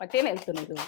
వట్టిగానే వెళ్తున్నాయి చూడు.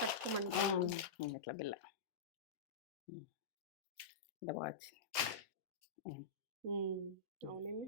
తక్కువమంది ఇట్లా బిల్ల ఇంత బాగా వచ్చింది. అవునండి.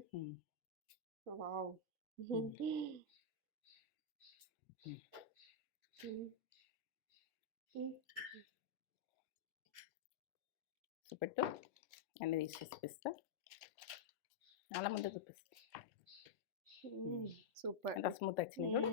వావ్. చూపెట్టు అన్నీ తీసి చూపిస్తా. చాలా ముందు చూపిస్తా. సూపర్. ఎంత స్మూత్ వచ్చినాయి చూడు.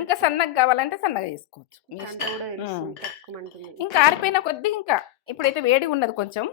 ఇంకా సన్నగా కావాలంటే సన్నగా చేసుకోవచ్చు. ఇంకా ఆరిపోయిన కొద్ది ఇంకా ఇప్పుడైతే వేడి ఉన్నది కొంచెం.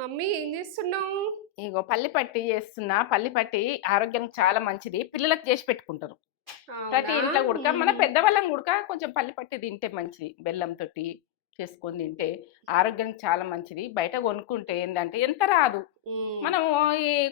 మమ్మీ ఏం చేస్తున్నావు? ఇగో పల్లి పట్టి చేస్తున్నా. పల్లి పట్టి ఆరోగ్యానికి చాలా మంచిది. పిల్లలకు చేసి పెట్టుకుంటారు ప్రతి ఇంట్లో గుడక. మన పెద్దవాళ్ళం గుడక కొంచెం పల్లి పట్టి తింటే మంచిది. బెల్లం తోటి చేసుకొని తింటే ఆరోగ్యానికి చాలా మంచిది. బయట కొనుక్కుంటే ఏంటంటే ఎంత రాదు. మనము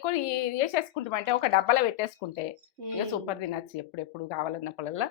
కొన్ని చేసేసుకుంటామంటే ఒక డబ్బాలో పెట్టేసుకుంటే ఇక సూపర్ తినచ్చు. ఎప్పుడెప్పుడు కావాలన్నప్పుడల్లా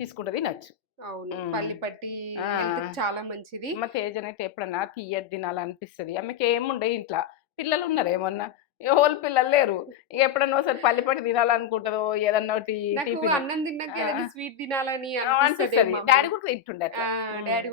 తీసుకుంటే తినచ్చు. అవును, పల్లి పట్టి చాలా మంచిది. మా తేజనైతే ఎప్పుడన్నా తీయటి తినాలనిపిస్తుంది. ఆమెకి ఏముండే ఇంట్లో పిల్లలు ఉన్నారు ఏమన్నా, ఎవరు పిల్లలు లేరు. ఇక ఎప్పుడన్నా ఒకసారి పల్లి పట్టి తినాలనుకుంటారు. ఏదన్నా ఒకటి అన్నం తిన్నాక స్వీట్ తినాలని అనిపిస్తుంది. డాడీ కూడా తింటుండే. డాడీ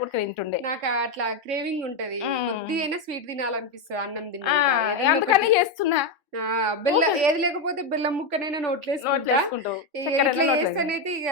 కూడా తింటుండే. నాకు అట్లా క్రేవింగ్ ఉంటది. అయినా స్వీట్ తినాలనిపిస్తుంది అన్నం తిన్నా. అందుకని చేస్తున్నా. బెల్లం ఏది లేకపోతే బెల్లం ముక్కనైనా నోట్లేసుకుంటావు. చేస్తానైతే ఇక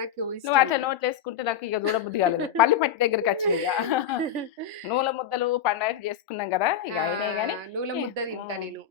నాకు నువ్వు అట్లా నోట్లేసుకుంటే నాకు ఇక దూరబుద్ధి కాలేదు. పల్లి పట్టి దగ్గరికి వచ్చింది. ఇక నూల ముద్దలు పండగ చేసుకున్నాం కదా, ఇక అయినాయి. కానీ నూల ముద్ద తింటా నేను.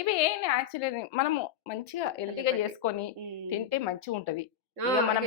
ఇవి యాక్చువల్లీ మనము మంచిగా హెల్తీగా చేసుకొని తింటే మంచిగా ఉంటది. ఇక మనం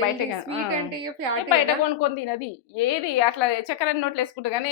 బయట కొనుక్కొని తినది. ఏది అట్లా చక్కెర నోట్లు వేసుకుంటే కానీ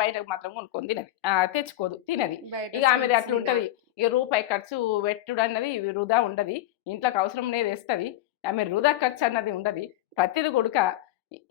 బయటకు మాత్రం కొనుక్కొని తినది, తెచ్చుకోదు, తినది. ఇక ఆమెది అట్లా ఉంటది. ఇక రూపాయి ఖర్చు పెట్టుడు అన్నది వృధా ఉండదు. ఇంట్లోకి అవసరం లేదు వేస్తుంది. ఆమె వృధా ఖర్చు అన్నది ఉండదు. ప్రతిది కొడుక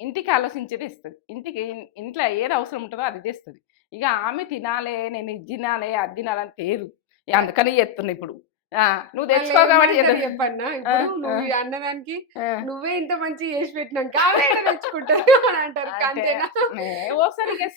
ఇంటికి ఆలోచించేది ఇస్తుంది. ఇంట్లో ఏది అవసరం ఉంటుందో అది తెస్తుంది. ఇక ఆమె తినాలే, నేను ఇది తినాలే, అది తినాలని తేదు. అందుకని చేస్తున్నా ఇప్పుడు. నువ్వు తెచ్చుకో కాబట్టి చెప్పన్నా. నువ్వు అన్నదానికి నువ్వే ఇంత మంచి చేసి పెట్టినాక తెచ్చుకుంటారు అంటారు. ఓసారి ఇక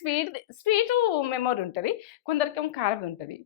స్వీట్ మెమొరీ ఉంటది, కొందరికి కారం ఉంటది.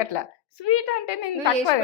గట్లా స్వీట్ అంటే నేను తక్కువ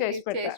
చేసి పెడతా.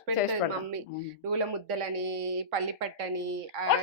మమ్మీ నూల ముద్దలని, పల్లి పట్టని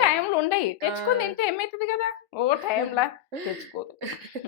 టైంలో ఉండయి. తెచ్చుకొని తింటే ఏమైతుంది కదా, ఓ టైంలా తెచ్చుకోదు.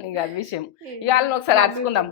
ఇక అది విషయం. ఇవాళ ఒకసారి అరుచుకుందాం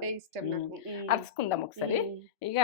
ఒకసారి. ఇక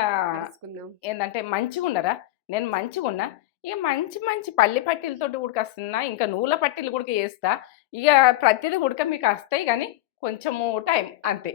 ఏంటంటే మంచిగా ఉన్నారా, నేను మంచిగా ఉన్నా. ఇక మంచి మంచి పల్లి పట్టీలతోటి ఉడకొస్తున్నా. ఇంకా నూల పట్టీలు కూడా వేస్తా. ఇక ప్రతిదీ ఉడక మీకు వస్తాయి కానీ కొంచెము టైం అంతే.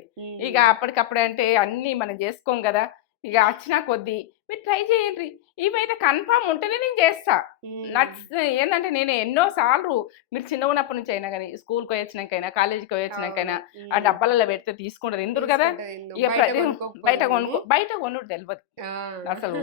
ఇక అప్పటికప్పుడే అంటే అన్నీ మనం చేసుకోం కదా. ఇక వచ్చినా కొద్దీ మీరు ట్రై చేయండి. ఇవైతే కన్ఫామ్ ఉంటేనే నేను చేస్తా. ఏంటంటే నేను ఎన్నోసార్లు మీరు చిన్న ఉన్నప్పటి నుంచి అయినా కానీ స్కూల్కి పోయి వచ్చినాకైనా కాలేజీకి పోయి వచ్చినాకైనా ఆ డబ్బాలలో పెడితే తీసుకుంటారు ఎందుకు కదా. ఇక బయట కొనుడు తెలియదు అసలు,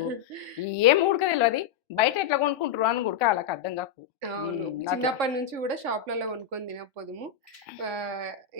ఏం ఉడక తెలియదు. బయట ఎట్లా కొనుక్కుంటారు అని కూడా వాళ్ళకి అర్థం కాకు. చిన్నప్పటి నుంచి కూడా షాప్లలో కొనుక్కొని తినకపోదుము.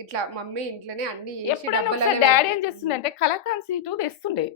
ఇట్లా మమ్మీ ఇంట్లోనే అన్ని ఎప్పుడైనా డాడీ ఏం చేస్తుండే కలాకాన్ సీటు తెస్తుండే.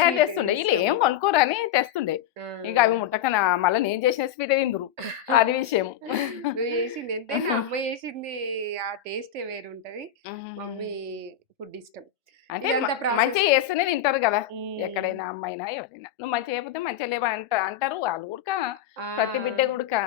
డాడీ తెస్తుండే, వీళ్ళు ఏం కొనుక్కోరు అని తెస్తుండే. ఇంకా అవి ముట్టకన మళ్ళీ నేను చేసిన స్వీట్ తిందురు. అది విషయం. నువ్వు చేసింది ఎంతైనా అమ్మ చేసింది ఆ టేస్టే వేరు ఉంటది. మమ్మీ ఫుడ్ ఇష్టం అంటే మంచిగా చేస్తేనే తింటారు కదా. ఎక్కడైనా అమ్మాయినా ఎవరైనా నువ్వు మంచిగా చేయకపోతే మంచిగా లేవా అంటారు వాళ్ళు కూడా. ప్రతి బిడ్డ కూడా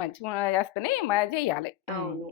మంచిగా చేస్తేనే చెయ్యాలి. అవును.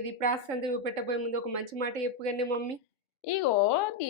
ఇది ప్రాసెస్ అంతా చూపెట్టబోయే ముందు ఒక మంచి మాట చెప్పుగానే మమ్మీ. ఇగో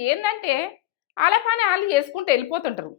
ఏంటంటే అలా పని వాళ్ళు చేసుకుంటూ వెళ్ళిపోతుంటారు.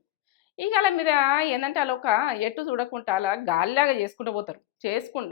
ఇక అలా మీద ఏంటంటే అలా ఒక ఎటు చూడకుండా అలా గాలిలాగా చేసుకుంటూ పోతారు.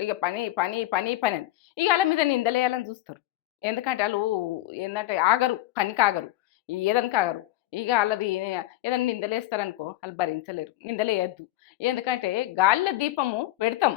ఇక పని పని పని పని అని ఇక అలా మీద నిందలేయాలని చూస్తారు. ఎందుకంటే వాళ్ళు ఏంటంటే ఆగరు, పనికి ఆగరు, ఏదని కాగరు. ఇక వాళ్ళది ఏదైనా నిందలేస్తారనుకో వాళ్ళు భరించలేరు. నిందలేయద్దు. ఎందుకంటే గాలిలో దీపము పెడతాం,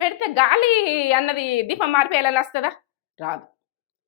పెడితే గాలి అన్నది దీపం మారిపోయేలా వస్తుందా? రాదు.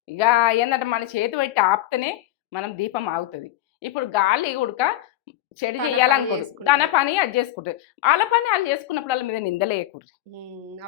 ఇక ఏంటంటే మన చేతి పెట్టి ఆపితేనే మనం దీపం ఆగుతుంది. ఇప్పుడు గాలి ఉడక చెడు చేయాలనుకోరు, దాని పని అది చేసుకుంటారు. వాళ్ళ పని వాళ్ళు చేసుకున్నప్పుడు వాళ్ళ మీద నిందలేయకూర్రి.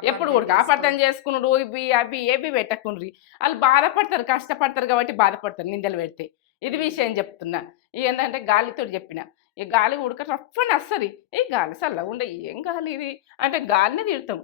ఎప్పుడు కూడా అపార్థం చేసుకున్నాడు ఇవి అవి ఏవి పెట్టకుండ్రి. వాళ్ళు బాధపడతారు, కష్టపడతారు కాబట్టి బాధపడతారు నిందలు పెడితే. ఇది విషయం చెప్తున్నా. ఏంటంటే గాలితో చెప్పిన ఈ గాలి ఉడక రఫ్ఫని వస్తుంది. ఈ గాలి చల్లగా ఉండే ఏం గాలి ఇది అంటే గాలిని తిడతాం.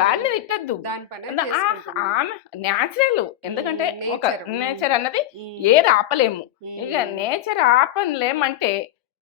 గాలిని తిట్టద్దు. దాని పని అది ఆ చేసుకుంటుంది. ఆమె న్యాచురల్. ఎందుకంటే ఒక నేచర్. నేచర్ అన్నది ఉమ్, ఏది ఆపలేము. ఇక ఉమ్, నేచర్ ఆపలేమంటే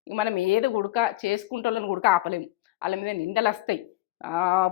మనం ఏది గుడక చేసుకుంటోళ్ళని గుడక ఆపలేము. వాళ్ళ మీద నిందలొస్తాయి.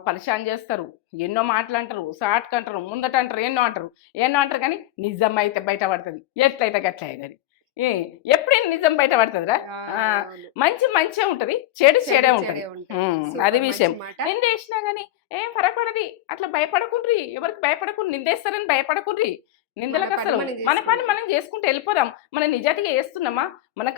పరిశాన్ చేస్తారు. ఎన్నో మాటలంటారు. సాటుకంటారు, ముందటంటారు, ఎన్నో అంటారు కానీ నిజం అయితే బయట పడతది. ఎట్లయితే గట్లే గాని. ఏ ఎప్పుడైనా నిజం బయట పడతదిరా. ఆ, ఆ! అవును. మంచి మంచే ఉంటది. చెడు చెడే చెడు ఉంటది. చెడే ఉంటది. అది సూపర్ విషయం. మంచి మాట. నిందేసినా గాని ఏం ఫరక్ పడది. అట్లా భయపడకుండ్రి. ఎవరికి భయపడకుండ్రి. నిందేస్తారని భయపడకుండ్రి. మన పని నిందలకసలు మనం మన పని చేసుకుందాం. మనం చేసుకుంటూ వెళ్ళిపోదాం. మనం నిజాయితీగా చేస్తున్నామా? మనం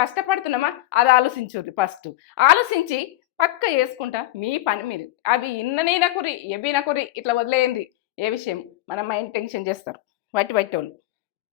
కష్టపడుతున్నామా? అది ఆలోచించుర్రి ఫస్ట్. ఆలోచించి పక్కా చేసుకుంటా మీ పని మీరు. అవి ఇన్ననీనకుర్రి, ఎవ్వినకుర్రి ఇట్లా వదిలేయండి. ఏ విషయం మన మైండ్ టెన్షన్ చేస్తారు. వట్టోళ్ళు.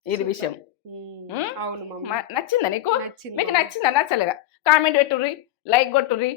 ఇది సూపర్. విషయం. హ్మ్. అవును మమ్మీ. నచ్చిందా నీకు? నచ్చింది మీకు మమ్మీ. నచ్చిందా? నచ్చలేదా? కామెంట్ పెట్టుర్రి, లైక్ కొట్టుర్రి,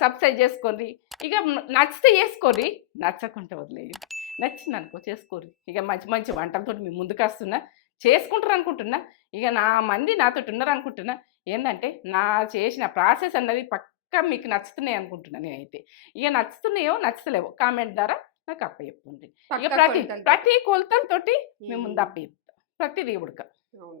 సబ్స్క్రైబ్ చేసుకోర్రి. ఇక నచ్చితే చేసుకోర్రి, నచ్చకుంటే వదిలేయండి. నచ్చిందనుకో చేసుకోర్రి. ఇక మంచి మంచి వంటలతోటి మీ ముందుకొస్తున్నా. చేసుకుంటారు అనుకుంటున్నా. ఇక నా మంది నాతోటి ఉన్నారు అనుకుంటున్నా. ఏందంటే నా చేసిన ప్రాసెస్ అన్నది పక్కా మీకు నచ్చుతున్నాయి అనుకుంటున్నా నేనైతే. ఇక నచ్చుతున్నాయో, నచ్చుతలేవో కామెంట్ ద్వారా నాకు అప్పచెప్పుండ్రి. ఇక పక్కా ప్రతి కొలతలతోటి. ప్రతి కొలతలతోటి మీ ముందు ఉమ్, అప్పచెప్తా. ప్రతిదీ ఉడక. అవును.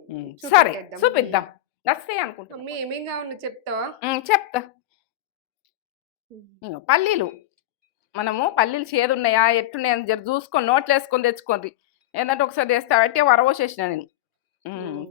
సరే చూపెట్టేద్దాం. చూపిద్దాం. నచ్చుతాయి అనుకుంటున్నా. మమ్మీ ఏమేం కావాలో చెప్తావా? చెప్తా. ఇగో పల్లీలు. మనము పల్లీలు చేదున్నాయా, ఎట్టున్నాయని జర చూసుకొని నోట్లో వేసుకొని తెచ్చుకోండి. ఏంటంటే ఒకసారి తెస్తే అంటే వరవోసేసిన నేను.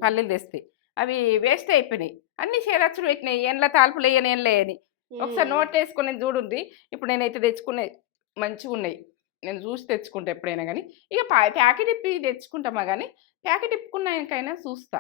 పల్లీలు తెస్తే. అవి వేస్ట్ అయిపోయినాయి. అన్నీ చేదచ్చులు పెట్టినాయి. ఏండ్ల తాలింపులు వేయను ఏం లేయని. ఒకసారి నోట్లో వేసుకొని చూడుండ్రి. ఇప్పుడు నేనైతే తెచ్చుకున్నాయి మంచిగా ఉన్నాయి. నేను చూసి తెచ్చుకుంటా ఎప్పుడైనా కానీ. ఇక ప్యాకెట్ ఇప్పి తెచ్చుకుంటామా కానీ ప్యాకెట్ ఇప్పుకున్నాకైనా చూస్తా.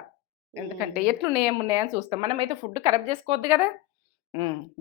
ఎందుకంటే ఎట్లున్నాయి ఏమున్నాయని చూస్తాం. మనమైతే ఫుడ్ ఖరాబ్ చేసుకోవద్దు కదా.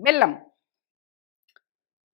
బెల్లం.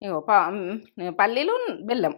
ఇగో పల్లీలు, బెల్లం.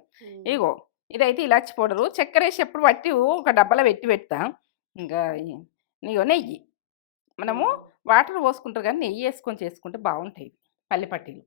ఇగో ఇదైతే ఇలాచి పౌడరు. చక్కెర వేసి ఎప్పుడు పట్టి ఒక డబ్బాలో పెడతా. ఇంకా ఇగో నెయ్యి. మనము వాటర్ పోసుకుంటారు కానీ నెయ్యి వేసుకొని చేసుకుంటే బాగుంటాయి పల్లి పట్టీలు.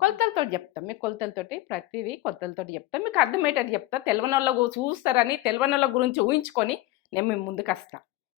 కొలతలతో చెప్తా. మీకు కొలతలతోటి ప్రతిదీ కొలతలతోటి చెప్తా. మీకు అర్థమయ్యేటట్టు చెప్తా. తెలవనోళ్ళకు చూస్తారని తెలవనోళ్ళ గురించి ఊహించుకొని నేను మీ ముందుకు వస్తా.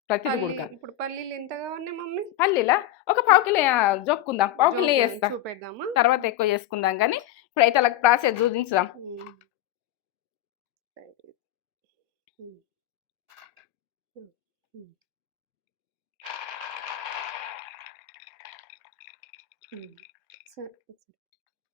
ప్రతిదీ కూడా ఇప్పుడు పల్లీలు ఎంత కావాలి మమ్మీ? పల్లీలా ఒక పావు కిలో జొక్కుందాం. పావు కిలో వేస్తా. చూపెడదామా? తర్వాత ఎక్కువ చేసుకుందాం కానీ ఇప్పుడైతే అలా ప్రాసెస్ చూపించుదాం.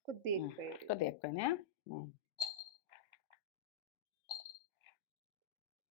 కొద్దిగా ఎక్కువనే.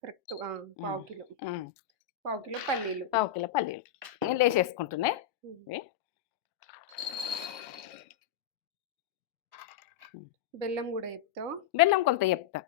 కరెక్ట్. పావు కిలో. పావు కిలో పల్లీలు. పావు కిలో పల్లీలు నేను లేచేసుకుంటున్నాయి. బెల్లం కూడా చెప్తావా? బెల్లం కొలత చెప్తా.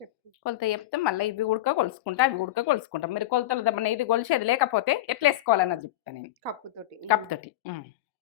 చెప్పు. కొలత చెప్తే మళ్ళీ ఇవి ఉడక కొలుసుకుంటా, అవి ఉడక కొలుసుకుంటాం. మీరు కొలతలు మన ఇది కొలిసేది లేకపోతే ఎట్లా వేసుకోవాలన్నది చెప్తాను నేను. కప్పుతోటి.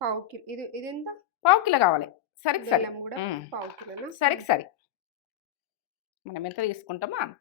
పావు కిలో. ఇది ఎంత? పావు కిలో కావాలి. సరికి సరి. బెల్లం కూడా పావు కిలోనా? సరికి సరి. మనం ఎంత తీసుకుంటామో అంత.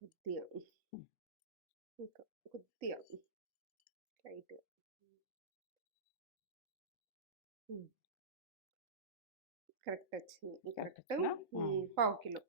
కొద్దిగా ఇంకా కొద్దిగా లైట్ కరెక్ట్ వచ్చింది. కరెక్ట్. పావు కిలో.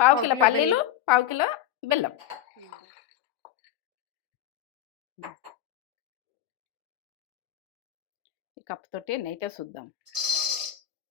పావు కిలో పల్లీలు, పావు కిలో బెల్లం. ఈ కప్పుతోటి నైతే చూద్దాం.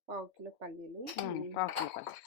పావు కిలో పల్లీలు. పావు కిలో పల్లీలు.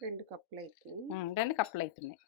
2 కప్పులు అవుతుంది. 2 కప్పులు అవుతున్నాయి.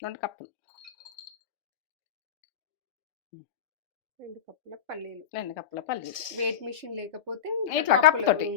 2 కప్పులు. 2 కప్పుల పల్లీలు. 2 కప్పుల పల్లీలు. వెయిట్ మిషన్ లేకపోతే ఇట్లా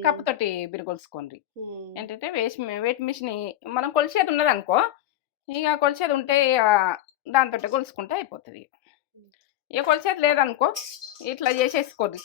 కప్పుతోటి మీరు కొలుసుకోండి. ఏంటంటే వెయిట్ మిషన్ మనం కొలిసేది ఉన్నది అనుకో, ఇక కొలిసేది ఉంటే దాంతో కొలుసుకుంటే అయిపోతుంది. ఇక కొలిసేది లేదనుకో ఇట్లా చేసేసుకోండి.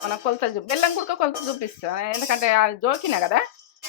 మనం కొలతలు బెల్లం కూడా కొలత చూపిస్తా. ఎందుకంటే జోకినా కదా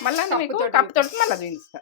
మళ్ళీ మీకు కప్పుతోటి మళ్ళీ చూపిస్తా.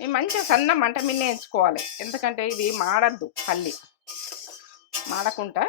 ఇవి మంచిగా సన్న మంట మీద వేయించుకోవాలి. ఎందుకంటే ఇది మాడద్దు. పల్లి మాడకుండా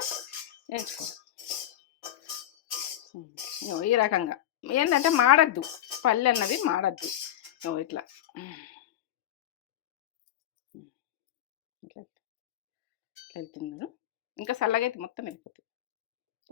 వేయించుకోవాలి. ఈ రకంగా ఏంటంటే మాడద్దు. పల్లి అన్నది మాడద్దు. ఇట్లా వెళ్తున్నాను. ఇంకా చల్లగా అయితే మొత్తం వెళ్ళిపోతుంది.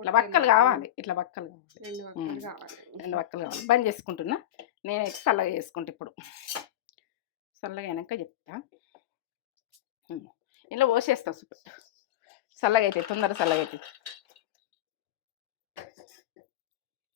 ఇట్లా వక్కలు కావాలి, ఇట్లా వక్కలు కావాలి, 2 వక్కలు కావాలి. 2 వక్కలు కావాలి. బంద్ చేసుకుంటున్నా. నేనైతే చల్లగా చేసుకుంటా ఇప్పుడు. చల్లగా అయినాక చెప్తా. ఇలా పోసేస్తా సూపర్. చల్లగా అవుతాయి, తొందర చల్లగా అవుతాయి.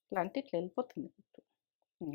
ఇట్లా అంటే ఇట్లా వెళ్ళిపోతుంది,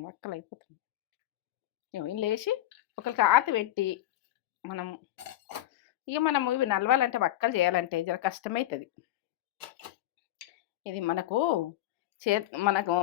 వక్కలు అయిపోతుంది. ఇలా వేసి ఒకరికి ఆతి పెట్టి మనము ఇవి నలవాలంటే వక్కలు చేయాలంటే జర కష్టమవుతుంది. ఇది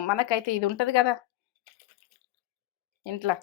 మనకైతే ఇది ఉంటుంది కదా ఇంట్లో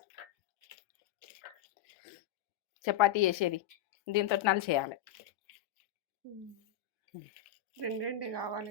చపాతీ చేసేది, దీంతో నలు చేయాలి. 2 కావాలి.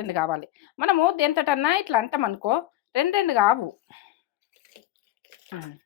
2 కావాలి. మనము దేంతోటన్నా ఇట్లా అంటాం అనుకో 2 కావు.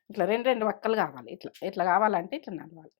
ఇట్లా 2 వక్కలు కావాలి. ఇట్లా కావాలంటే ఇట్లా నలవాలి.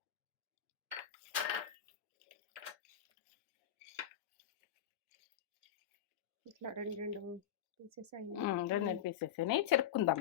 ఇట్లా 2 పీసెస్ అయినాయి. 2 పీసెస్ అని చెరుక్కుందాం.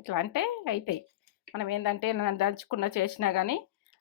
ఇట్లా అంటే అవుతాయి. మనం ఏంటంటే దంచుకున్న చేసినా కానీ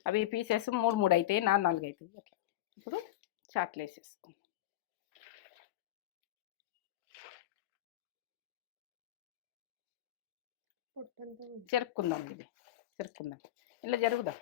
అవి పీసెస్ 3 అవుతాయి, 4 అవుతాయి. అట్లా ఇప్పుడు చాట్లు వేసేసుకుందాం. చెరుక్కుందాం. ఇది చెరుక్కుందాం, ఇలా జరుగుదాం.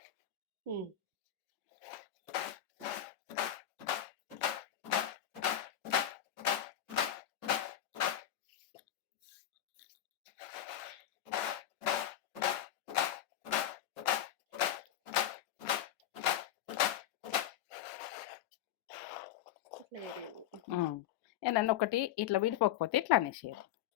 ఏదన్నా ఒకటి ఇట్లా విడిపోకపోతే ఇట్లా అనేసేయాలి.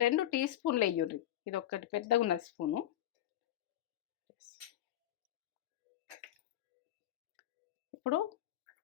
2 టీ స్పూన్లు వేయ్యుర్రి. ఇది ఒకటి పెద్దగా ఉన్న స్పూను. ఇప్పుడు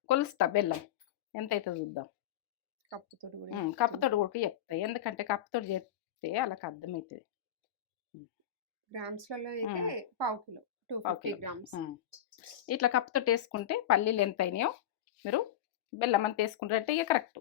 కొలుస్తా బెల్లం ఎంత అవుతుందో చూద్దాం. కప్పుతోటి కూడా చెప్తాయి, ఎందుకంటే కప్పుతోటి చెప్తే వాళ్ళకి అర్థమవుతుంది. గ్రామ్స్లలో అయితే పావు కిలో, 250 గ్రామ్స్. ఇట్లా కప్పుతోటి వేసుకుంటే పల్లీలు ఎంత అయినాయో మీరు బెల్లం అంత వేసుకుంటారంటే ఇక కరెక్ట్.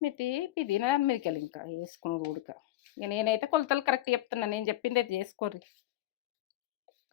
ఇది దాని మీదకి వెళ్ళి ఇంకా వేసుకుని ఉడక. ఇక నేనైతే కొలతలు కరెక్ట్ చెప్తున్నా, నేను చెప్పింది అయితే చేసుకోర్రి,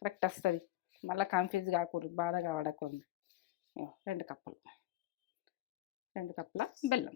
కరెక్ట్ వస్తుంది. మళ్ళీ కన్ఫ్యూజ్ కాకూడదు, బాధగా పడకూడదు. 2 కప్పుల బెల్లం,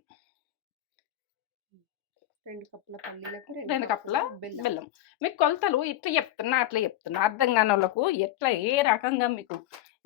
2 కప్పుల పల్లీలకు 2 కప్పుల బెల్లం. మీకు కొలతలు ఇట్లా చెప్తున్నా అట్లా చెప్తున్నా, అర్థం కాని వాళ్ళకు ఎట్లా ఏ రకంగా మీకు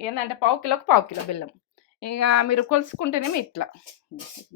ఏంటంటే పావు కిలో బెల్లం. ఇక మీరు కొలుసుకుంటేనేమో ఇట్లా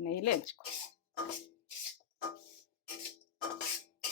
నెయ్యిలో ఎంచుకో,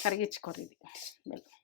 కరిగించుకోరు. ఇది బెల్లం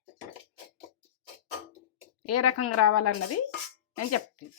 ఏ రకంగా రావాలన్నది నేను చెప్తాను.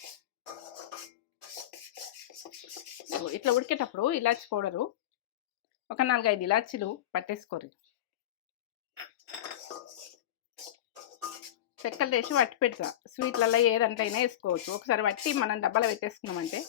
ఇట్లా ఉడికేటప్పుడు ఇలాచి పౌడరు ఒక 4-5 ఇలాచీలు పట్టేసుకోరు. చెక్కలు వేసి పట్టి పెడతా. స్వీట్లలో ఏదంటే అయినా వేసుకోవచ్చు. ఒకసారి పట్టి మనం డబ్బాలో పెట్టేసుకున్నామంటే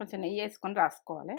కొంచెం నెయ్యి వేసుకొని రాసుకోవాలి.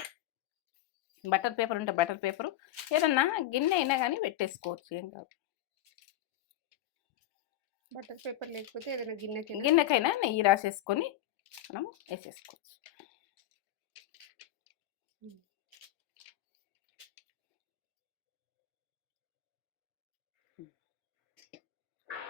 బటర్ పేపర్ ఉంటే బటర్ పేపరు, ఏదన్నా గిన్నె అయినా కానీ పెట్టేసుకోవచ్చు, ఏం కాదు. బటర్ పేపర్ లేకపోతే ఏదైనా గిన్నెకైనా నెయ్యి రాసేసుకొని మనం వేసేసుకోవచ్చు.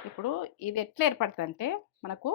ఇప్పుడు ఇది ఎట్లా ఏర్పడుతుంది అంటే మనకు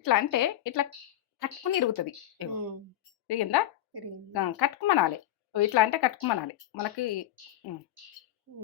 ఇట్లా అంటే ఇట్లా కట్టుకుని ఇరుగుతుంది. తిరిగిందా? కట్టుకుమనాలి. ఇట్లా అంటే కట్టుకుమనాలి, మనకి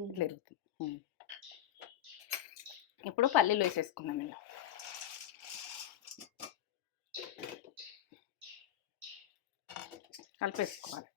ఇట్లా ఇరుగుతుంది. ఇప్పుడు పల్లీలు వేసేసుకున్నాం. ఇలా కలిపేసుకోవాలి.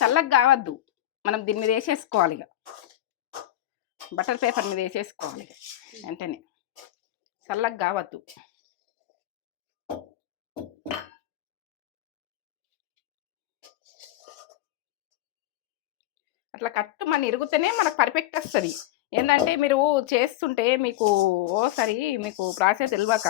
చల్లగా కావద్దు, మనం దీని మీద వేసేసుకోవాలి. ఇక బటర్ పేపర్ మీద వేసేసుకోవాలి వెంటనే, చల్లగా కావద్దు. అట్లా కట్టు మన ఇరుగుతూనే మనకు పర్ఫెక్ట్ వస్తుంది. ఏందంటే మీరు చేస్తుంటే మీకు ఓసారి మీకు ప్రాసెస్ తెలవక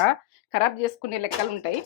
ఖరాబ్ చేసుకునే లెక్కలు ఉంటాయి.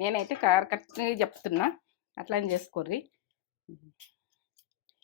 నేనైతే కరెక్ట్‌గా చెప్తున్నా. అట్లని చేసుకోర్రి.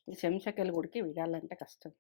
ఈ చెంచాకెళ్ళి ఉడికి విడాలంటే కష్టం.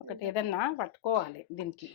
ఒకటి ఏదన్నా పట్టుకోవాలి దీనికి.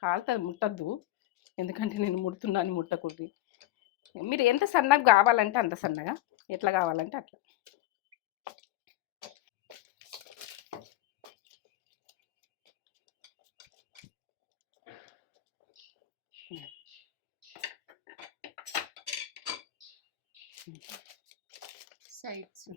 కాలుతుంది ముట్టద్దు. ఎందుకంటే నేను ముడుతున్నాను ముట్టకూడదు. మీరు ఎంత సన్నగా కావాలంటే అంత సన్నగా, ఎట్లా కావాలంటే అట్లా.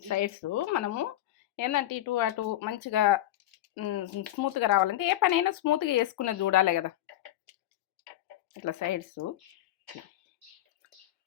సైడ్స్ మనము ఏంటంటే ఇటు అటు మంచిగా స్మూత్గా రావాలంటే ఏ పనైనా స్మూత్గా చేసుకున్నది చూడాలి కదా. ఇట్లా సైడ్స్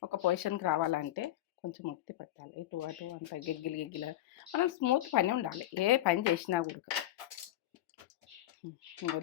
ఒక పొజిషన్కి రావాలంటే కొంచెం ఒత్తి పెట్టాలి. ఇటు అటు అంత గిగ్గిల మనం స్మూత్ పని ఉండాలి ఏ పని చేసినా కూడా.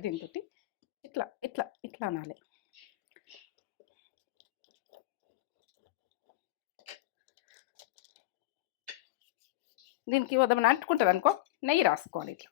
దీంతో ఇట్లా ఇట్లా ఇట్లా అనాలి. దీనికి వదమని అంటుకుంటుంది అనుకో, నెయ్యి రాసుకోవాలి ఇట్లా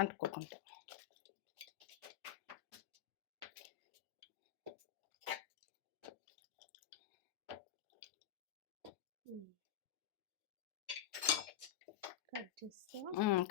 అంటుకోకుండా.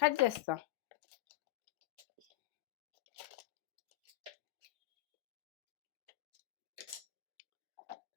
కట్ చేస్తా.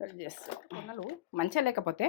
కట్ చేస్తా. కొనలు మంచిగా లేకపోతే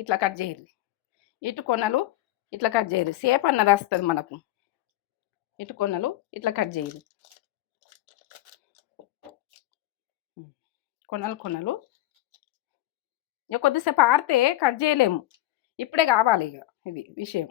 ఇట్లా కట్ చేయరు. ఇటు కొనలు ఇట్లా కట్ చేయరు. సేప్ అన్నది వస్తుంది మనకు. ఇటు కొనలు ఇట్లా కట్ చేయరు. కొనలు ఇక కొద్దిసేపు ఆరితే కట్ చేయలేము. ఇప్పుడే కావాలి ఇక ఇది విషయం.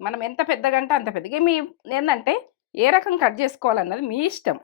మనం ఎంత పెద్దగా అంటే అంత పెద్దగా. మీ ఏంటంటే ఏ రకం కట్ చేసుకోవాలన్నది మీ ఇష్టం.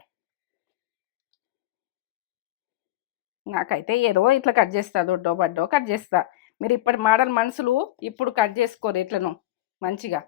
నాకైతే ఏదో ఇట్లా కట్ చేస్తా, దొడ్డో బడ్డో కట్ చేస్తా. మీరు ఇప్పటి మోడల్ మనుషులు ఇప్పుడు కట్ చేసుకోరు ఎట్లనో మంచిగా.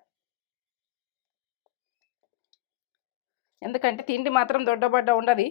ఎందుకంటే తిండి మాత్రం దొడ్డ బడ్డ ఉండదు,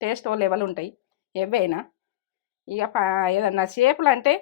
టేస్ట్ ఓ లెవెల్ ఉంటాయి ఏవైనా. ఇక ఏదన్నా షేపులు అంటే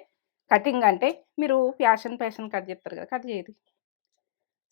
కటింగ్ అంటే మీరు ఫ్యాషన్ కట్ చేస్తారు కదా, కట్ చేయరు.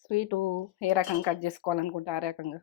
స్వీటు ఏ రకంగా కట్ చేసుకోవాలనుకుంటే ఆ రకంగా.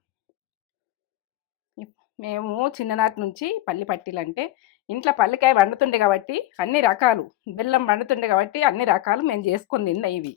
మేము చిన్ననాటి నుంచి పల్లి పట్టీలు అంటే ఇంట్లో పల్లికాయ వండుతుండే కాబట్టి అన్ని రకాలు, బెల్లం వండుతుండే కాబట్టి అన్ని రకాలు మేము చేసుకొని తిన్నా. ఇవి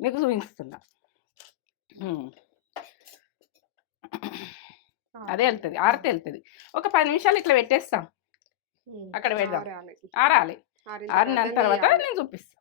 మీకు చూపిస్తున్నా. అదే వెళ్తుంది, ఆరితే వెళ్తుంది. ఒక 10 నిమిషాలు ఇట్లా పెట్టేస్తాం, అక్కడ పెడదాం. ఆరాలి. ఆరిన తర్వాత నేను చూపిస్తాను.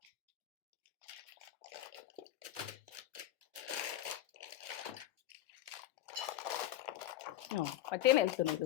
పట్టేనే వెళ్తున్నది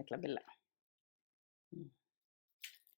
ఇట్లా బిల్ల.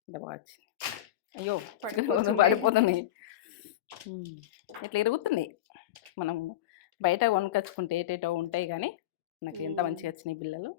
ఇంత బాగా వచ్చింది. అయ్యో పడిపోతున్నాయి, ఇట్లా ఇరుగుతున్నాయి. మనము బయట కొనుకొచ్చుకుంటే ఏటేటో ఉంటాయి, కానీ నాకు ఎంత మంచిగా వచ్చినాయి బిల్లలు.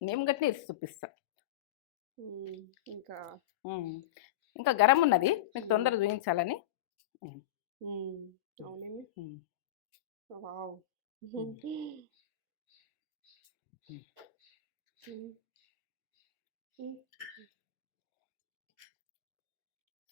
నేను గట్టిని ఇరిచి చూపిస్తా. ఇంకా గరం ఉన్నది, మీకు తొందరగా చూపించాలని.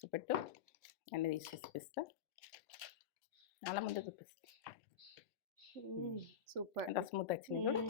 చూపెట్టు, అన్నీ తీసి చూపిస్తా. అలా ముందే చూపిస్తా. సూపర్, ఎంత స్మూత్ వచ్చినాయి చూడు.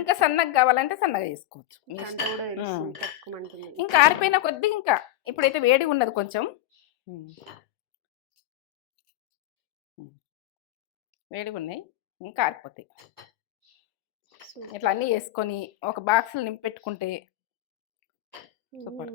ఇంకా సన్నగా కావాలంటే సన్నగా చేసుకోవచ్చు. ఇంకా ఆరిపోయిన కొద్దీ ఇంకా ఇప్పుడైతే వేడి ఉన్నది కొంచెం, వేడిగా ఉన్నాయి, ఇంకా ఆరిపోతాయి. ఇట్లా అన్నీ వేసుకొని ఒక బాక్సులు నింపెట్టుకుంటే సూపర్.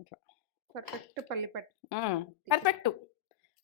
ఇట్లా పర్ఫెక్ట్ పల్లి పట్టి,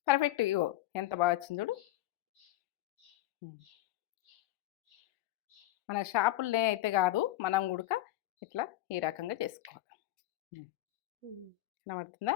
పర్ఫెక్ట్. ఇగో ఎంత బాగా వచ్చింది చూడు. మన షాపుల్లో అయితే కాదు, మనం కూడా ఇట్లా ఈ రకంగా చేసుకోవాలి. నడుతుందా?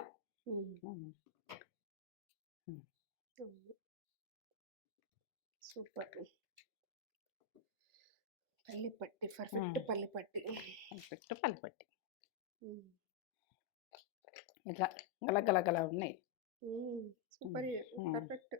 సూపర్. పల్లి పట్టి పర్ఫెక్ట్ పల్లి పట్టి. పర్ఫెక్ట్ పల్లిపట్టి ఇట్లా గల ఉన్నాయి. సూపర్ ఉమ్. పర్ఫెక్ట్.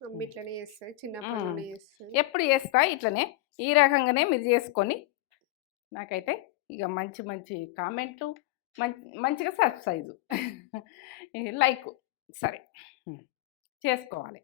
మమ్మీ ఇట్లనే చేస్తుంది, చిన్నప్పటి ఉమ్. నుండి చేస్తుంది. ఎప్పుడు చేస్తా ఇట్లనే ఈ రకంగానే మీరు చేసుకొని నాకైతే ఇక మంచి మంచి కామెంట్లు మంచిగా సబ్స్క్రైబు లైక్ సరే చేసుకోవాలి.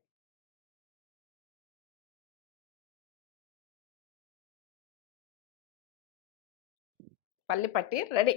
పల్లి పట్టి రెడీ.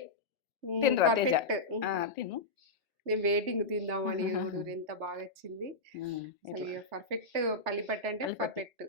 తినరా తేజ? పర్ఫెక్ట్. తిను. నేను వెయిటింగ్ తిందామని చూడు ఎంత బాగా వచ్చింది. పర్ఫెక్ట్ పల్లి పట్టి అంటే పల్లి పట్టి. పర్ఫెక్ట్.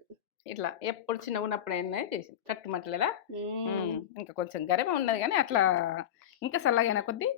ఇట్లా ఎప్పుడు చిన్నగా ఉన్నప్పుడు అయినా చేసింది కట్టుమట్లేదా. ఇంకా కొంచెం గరిమ ఉన్నది కానీ అట్లా ఇంకా చల్లగైన కొద్దీ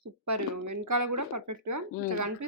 సూపర్. వెనకాల కూడా పర్ఫెక్ట్ గా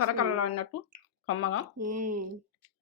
కరకరలో అన్నట్టు కమ్మగా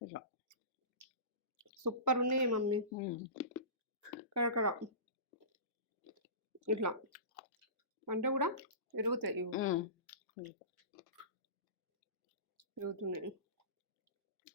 ఇట్లా సూపర్ ఉన్నాయి మమ్మీ. కరకర ఇట్లా అంటే కూడా ఎరుగుతాయి, ఎరుగుతున్నాయి.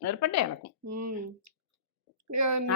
ఏర్పడ్డాయి వాళ్ళకు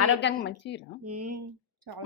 ఆరోగ్యానికి మంచిగా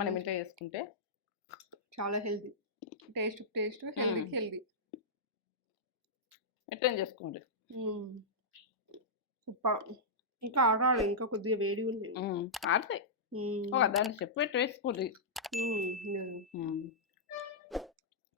మనం ఇంట్లో చేసుకుంటే చాలా హెల్తీ. Taste హెల్తీకి healthy. ఎట్లా చేసుకోండి. సూపర్. ఇంకా ఆడాలి, ఇంకా కొద్దిగా వేడి ఉంది. ఆడతాయి. దాన్ని చెప్పు పెట్టి వేసుకోండి.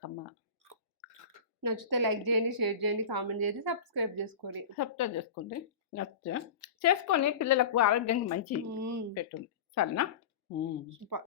అమ్మ నచ్చితే లైక్ చేయండి, షేర్ చేయండి, కామెంట్ చేయండి, సబ్స్క్రైబ్ చేసుకోండి. నచ్చితే చేసుకొని పిల్లలకు ఆరోగ్యానికి మంచి పెట్టుంది. సరేనా? సూపర్.